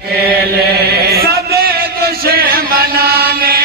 सब दुश्मनाने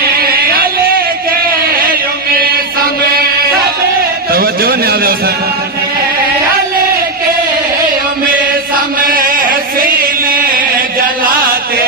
अले के युमे समय तवज्जो न्याज़ो अले के युमे समय सीने जलाते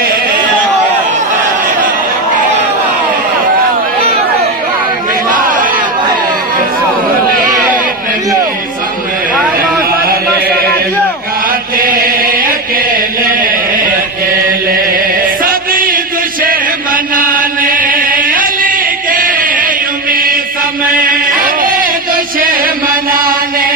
मनाने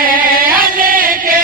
अले के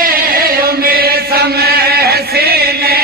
युमे समय सीने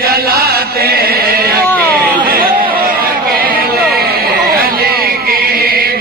जलाते अकेले अकेले अली की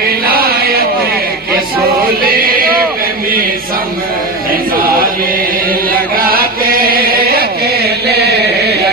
विलायत के सोले पे मीसम नारे लगाते अकेले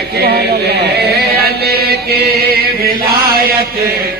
अकेले अली की विलायत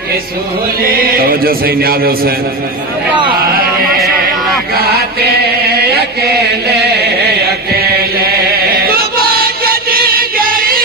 के सोले तवज्जो से न्याज़ हुसैन गाते अकेले अकेले गई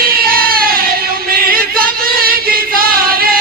उम्मीद सब की सारे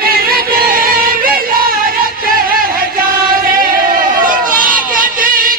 फिर विलायत जा रे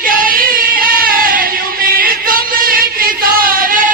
गई उम्मीद सब की सारे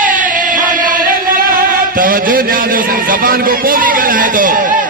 तवज्जो ध्यान दो जबान को बोली गलाए तो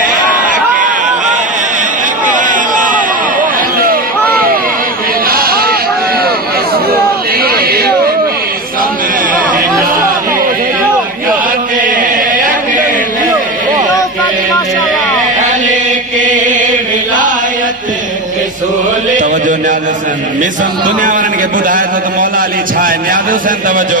तवज्जो न्याज़ हुसैन मिसम दुनिया वारन के बुधाए तो मौला अली छाए न्याज़ हुसैन तवज्जो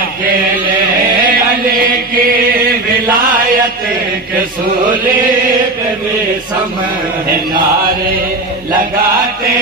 अकेले अली की विलायत के सूले पे मिसम नारे लगाते